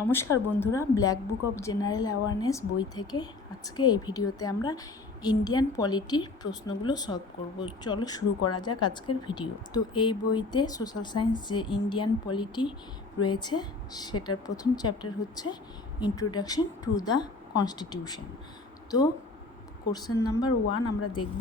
নমস্কার বন্ধুরা, black book of general awareness বই থেকে আজকে এই ভিডিওতে আমরা ইন্ডিয়ান পলিটির প্রশ্নগুলো সলভ করব। চলো শুরু করা যাক আজকের ভিডিও। তো এই বইতে সোশ্যাল সায়েন্স যে ইন্ডিয়ান পলিটি রয়েছে সেটার প্রথম চ্যাপ্টার হচ্ছে ইন্ট্রোডাকশন টু দ্য কনস্টিটিউশন। তো কোশ্চেন নাম্বার 1 আমরা দেখব,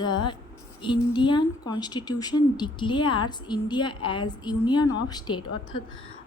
the Indian constitution declares India as union of state, অর্থাৎ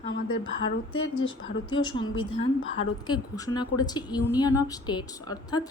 আমাদের ভারতের যে ভারতীয় সংবিধান ভারতকে ঘোষণা করেছে ইউনিয়ন অফ স্টেটস, অর্থাৎ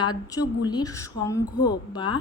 রাজ্যগুলির সংঘ বা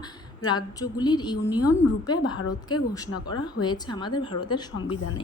রাজ্যগুলির ইউনিয়ন রূপে ভারতকে ঘোষণা করা হয়েছে আমাদের ভারতের সংবিধানে।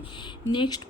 Next,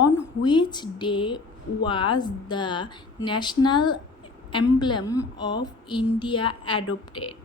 on which day was the national emblem of India adopted,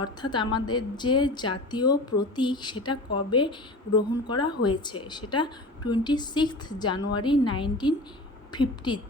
অর্থাৎ আমাদের যে জাতীয় প্রতীক সেটা কবে গ্রহণ করা হয়েছে, সেটা 26 জানুয়ারি 1950,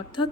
অর্থাৎ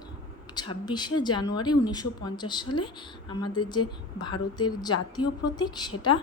26শে জানুয়ারি 1950 সালে আমাদের যে ভারতের জাতীয় প্রতীক সেটা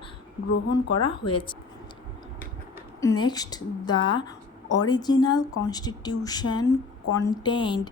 গ্রহণ করা হয়েছে। Next, the original constitution contained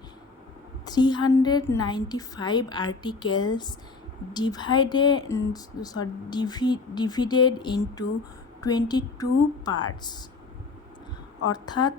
395 articles divided into 22 parts, অর্থাৎ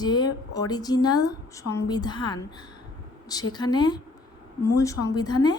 যে অরিজিনাল সংবিধান সেখানে মূল সংবিধানে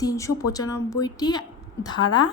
395টি ধারা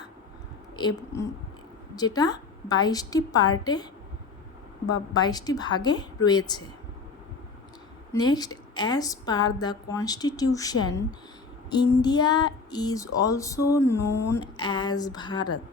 যেটা 22টি পার্টে বা 22টি ভাগে রয়েছে। Next, as per the constitution, India is also known as Bharat.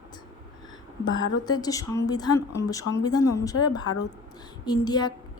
ভারতের যে সংবিধান অনুসারে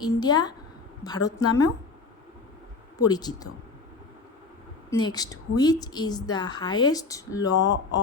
ইন্ডিয়া ভারত নামেও পরিচিত। Next, which is the highest law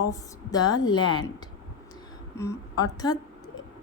of the land, অর্থাৎ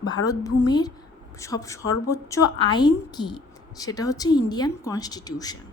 ভারতভূমির সর্বোচ্চ আইন কি, সেটা হচ্ছে Indian constitution.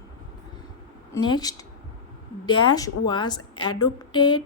Next, dash was adopted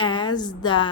as the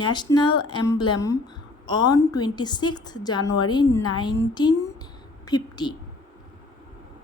national emblem on 26 January 1950,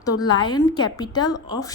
তো লায়ন ক্যাপিটাল অফ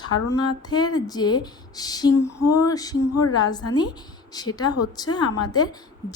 সারনাথের যে সিংহর রাজধানী সেটা হচ্ছে আমাদের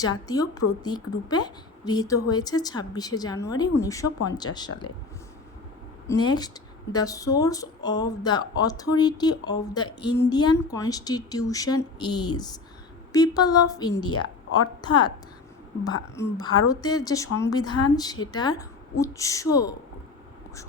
জাতীয় প্রতীক রূপে গৃহীত হয়েছে 26শে জানুয়ারি 1950 সালে। Next, the source of the authority of the Indian constitution is people of India, অর্থাৎ ভারতের যে সংবিধান সেটার উৎস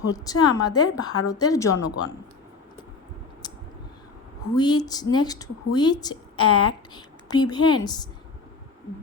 হচ্ছে আমাদের ভারতের জনগণ। Which act prevents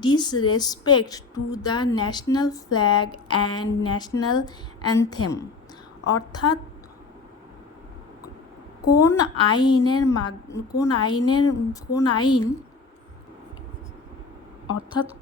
disrespect to the national flag and national anthem, অর্থাৎ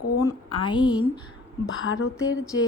কোন আইন ভারতের যে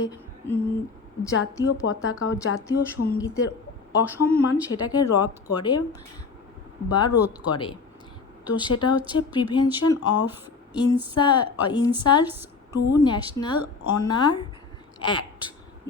জাতীয় পতাকা ও জাতীয় সঙ্গীতের অসম্মান সেটাকে রোধ করে, তো সেটা হচ্ছে prevention of insults to national honour act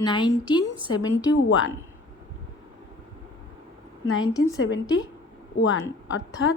1971, অর্থাৎ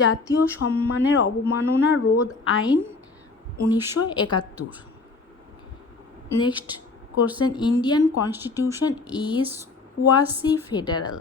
জাতীয় সম্মানের অবমাননা রোধ আইন 1971। Next question, Indian constitution is quasi federal,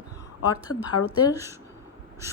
অর্থাৎ ভারতের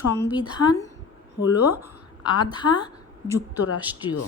সংবিধান হলো আধা যুক্তরাষ্ট্রীয়।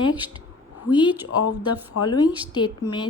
Next, which of the following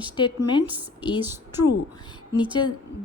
statements is true, নিচে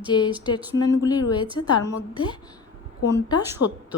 যে স্টেটমেন্টগুলি রয়েছে তার মধ্যে কোনটা সত্য।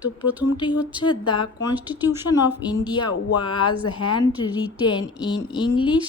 তো প্রথমটি হচ্ছে, the constitution of India was hand written in English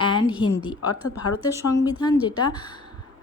and Hindi, অর্থাৎ ভারতের সংবিধান যেটা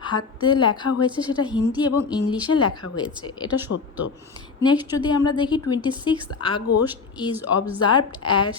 হাতে লেখা হয়েছে সেটা হিন্দি এবং ইংলিশে লেখা হয়েছে, এটা সত্য। নেক্সট যদি আমরা দেখি, 26 আগস্ট ইজ অবজার্ভড অ্যাজ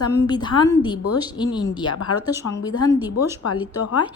সংবিধান দিবস ইন ইন্ডিয়া, ভারতের সংবিধান দিবস পালিত হয়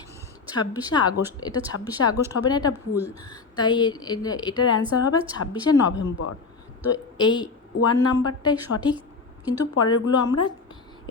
26শে আগস্ট। এটা 26শে আগস্ট হবে না, এটা ভুল, তাই এটার অ্যান্সার হবে 26শে নভেম্বর। তো এই 1 নাম্বারটাই সঠিক, কিন্তু পরেরগুলো আমরা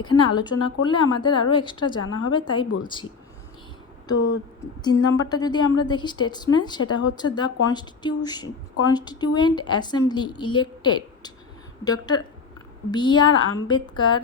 এখানে আলোচনা করলে আমাদের আরও এক্সট্রা জানা হবে, তাই বলছি। তো 3 নম্বরটা যদি আমরা দেখি স্টেটসমেন্ট, সেটা হচ্ছে the constituent assembly elected doctor B.R. Ambedkar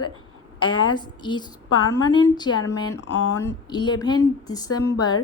as its permanent chairman on 11 December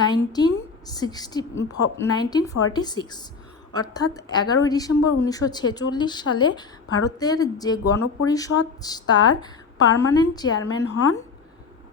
1946, অর্থাৎ 11 ডিসেম্বর 1946 সালে ভারতের যে গণপরিষদ তার পার্মানেন্ট চেয়ারম্যান হন।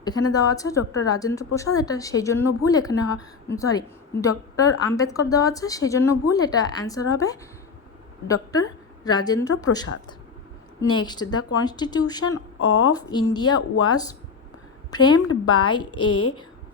এখানে দেওয়া আছে ডক্টর রাজেন্দ্র প্রসাদ, এটা সেই জন্য ভুল, এখানে ডক্টর আম্বেদকর দেওয়া আছে সেই জন্য ভুল, এটা অ্যান্সার হবে doctor Rajendra Prasad. Next, the constitution of India was framed by a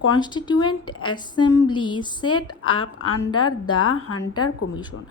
constituent assembly set up under the Hunter commission.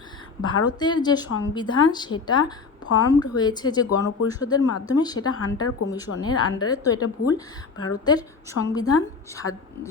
ভারতের যে সংবিধান সেটা ফর্মড হয়েছে যে গণপরিষদের মাধ্যমে, সেটা হান্টার কমিশনের আন্ডারে। তো এটা ভুল, ভারতের সংবিধান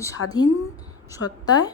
স্বাধীন সত্তায়,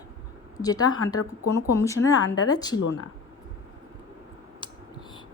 যেটা হান্টার কোনো কমিশনের আন্ডারে ছিল না।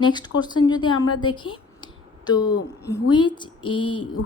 নেক্সট কোশ্চেন যদি আমরা দেখি, তো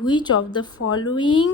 which of the following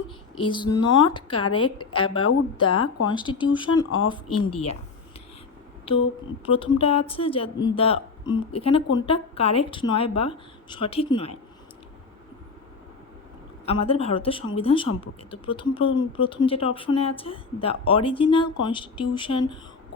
is not correct about the constitution of India. তো প্রথমটা আছে যে এখানে কোনটা কারেক্ট নয় বা সঠিক নয় আমাদের ভারতের সংবিধান সম্পর্কে। তো প্রথম যেটা অপশনে আছে, the original constitution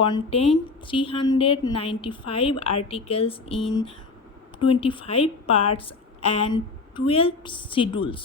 contained 395 articles in 25 parts and 12 schedules।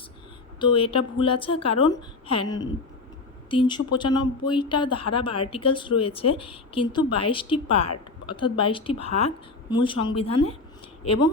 তো এটা ভুল আছে, কারণ হ্যাঁ 395টা ধারা বা আর্টিকেলস রয়েছে, কিন্তু 22টি পার্ট অর্থাৎ 22টি ভাগ মূল সংবিধানে, এবং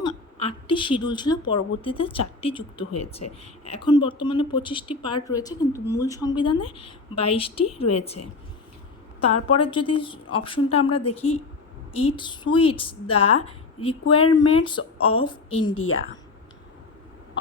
8টি শিডিউল ছিল, পরবর্তীতে 4টি যুক্ত হয়েছে। এখন বর্তমানে 25টি পার্ট রয়েছে, কিন্তু মূল সংবিধানে 22টি রয়েছে। তারপরে যদি অপশনটা আমরা দেখি, it suits the requirements of India,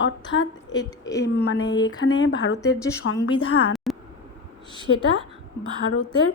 অর্থাৎ মানে এখানে ভারতের যে সংবিধান সেটা ভারতের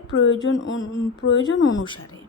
প্রয়োজন অনুসারে।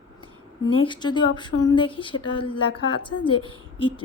নেক্সট যদি অপশন দেখি, সেটা লেখা আছে যে ইট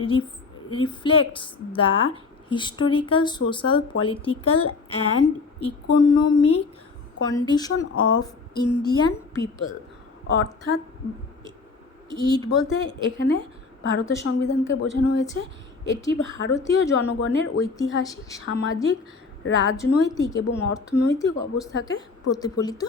reflects the historical, social, political and economic condition of Indian people. অর্থাৎ ইট বলতে এখানে ভারতের সংবিধানকে বোঝানো হয়েছে, এটি ভারতীয় জনগণের ঐতিহাসিক, সামাজিক, রাজনৈতিক এবং অর্থনৈতিক অবস্থাকে প্রতিফলিত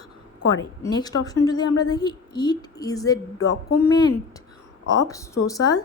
করে। নেক্সট অপশন যদি আমরা দেখি, it is a document of social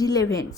relevance,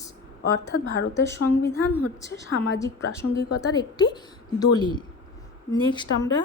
অর্থাৎ ভারতের সংবিধান হচ্ছে সামাজিক প্রাসঙ্গিকতার একটি দলিল। নেক্সট আমরা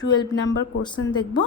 12 নাম্বার কোশ্চেন দেখব।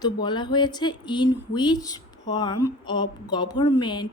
তো বলা হয়েছে, in which form of government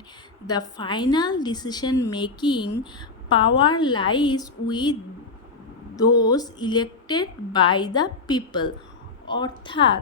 the final decision making power lies with those elected by the people, অর্থাৎ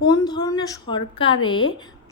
কোন ধরনের সরকারে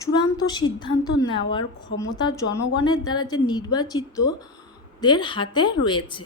চূড়ান্ত সিদ্ধান্ত নেওয়ার ক্ষমতা জনগণের দ্বারা যে নির্বাচিতদের হাতে রয়েছে।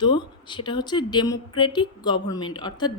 তো সেটা হচ্ছে ডেমোক্রেটিক গভর্নমেন্ট, অর্থাৎ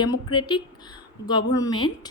Democratic government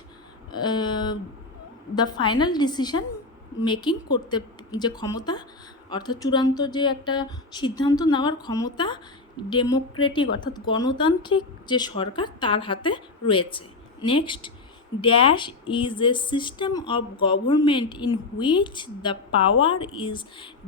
the final decision making করতে যে ক্ষমতা, অর্থাৎ চূড়ান্ত যে একটা সিদ্ধান্ত নেওয়ার ক্ষমতা ডেমোক্রেটিক অর্থাৎ গণতান্ত্রিক যে সরকার তার হাতে রয়েছে। Next, dash is a system of government in which the power is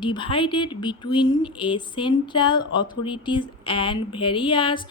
divided between a central authorities and various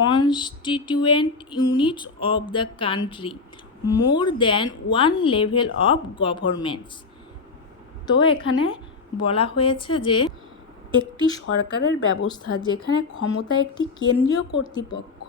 constituent units of the country, more than one level of governments। তো এখানে বলা হয়েছে যে একটি সরকারের ব্যবস্থা যেখানে ক্ষমতা একটি কেন্দ্রীয় কর্তৃপক্ষ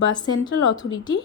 বা সেন্ট্রাল অথরিটি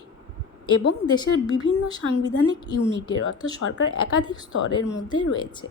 এবং দেশের বিভিন্ন সাংবিধানিক ইউনিটের, অর্থাৎ সরকার একাধিক স্তরের মধ্যে রয়েছে,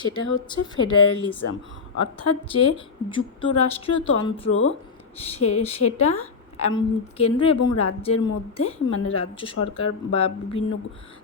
সেটা হচ্ছে ফেডারালিজম। অর্থাৎ যে যুক্তরাষ্ট্রীয়তন্ত্র সেটা কেন্দ্র এবং রাজ্যের মধ্যে, মানে রাজ্য সরকার বা বিভিন্ন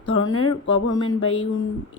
ধরনের গভর্নমেন্ট বা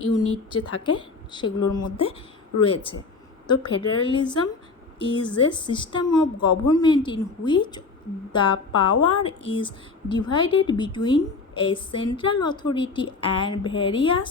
ইউনিট যে থাকে সেগুলোর মধ্যে রয়েছে। তো federalism is a system of government in which the power is divided between a central authority and various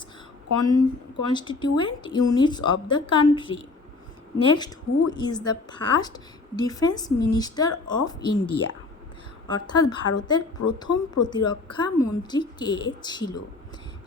constituent units of the country, next, who is the first defence minister of India? অর্থাৎ ভারতের প্রথম প্রতিরক্ষা মন্ত্রী কে ছিল?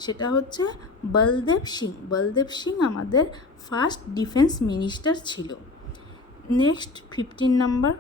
সেটা হচ্ছে বলদেব সিং। বলদেব সিং আমাদের first defence minister ছিল। Next 15 number,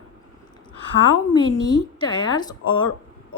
how many tyres or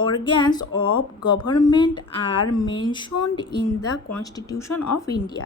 organs of government are mentioned in the constitution of India?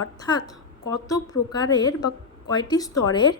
অর্থাৎ কত প্রকারের বা কয়টি স্তরের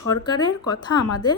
সরকারের কথা আমাদের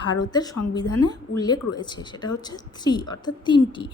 ভারতের সংবিধানে উল্লেখ রয়েছে? সেটা হচ্ছে 3, অর্থাৎ 3টি।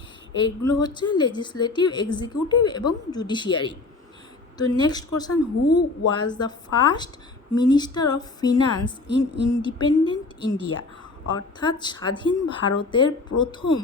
এইগুলো হচ্ছে লেজিসলেটিভ, এক্সিকিউটিভ এবং জুডিশিয়ারি। তো next question, who was the first minister of finance in independent India? অর্থাৎ স্বাধীন ভারতের প্রথম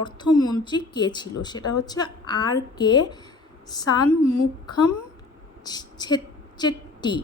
অর্থমন্ত্রী কে ছিল? সেটা হচ্ছে আর কে শানমুখাম চেট্টি।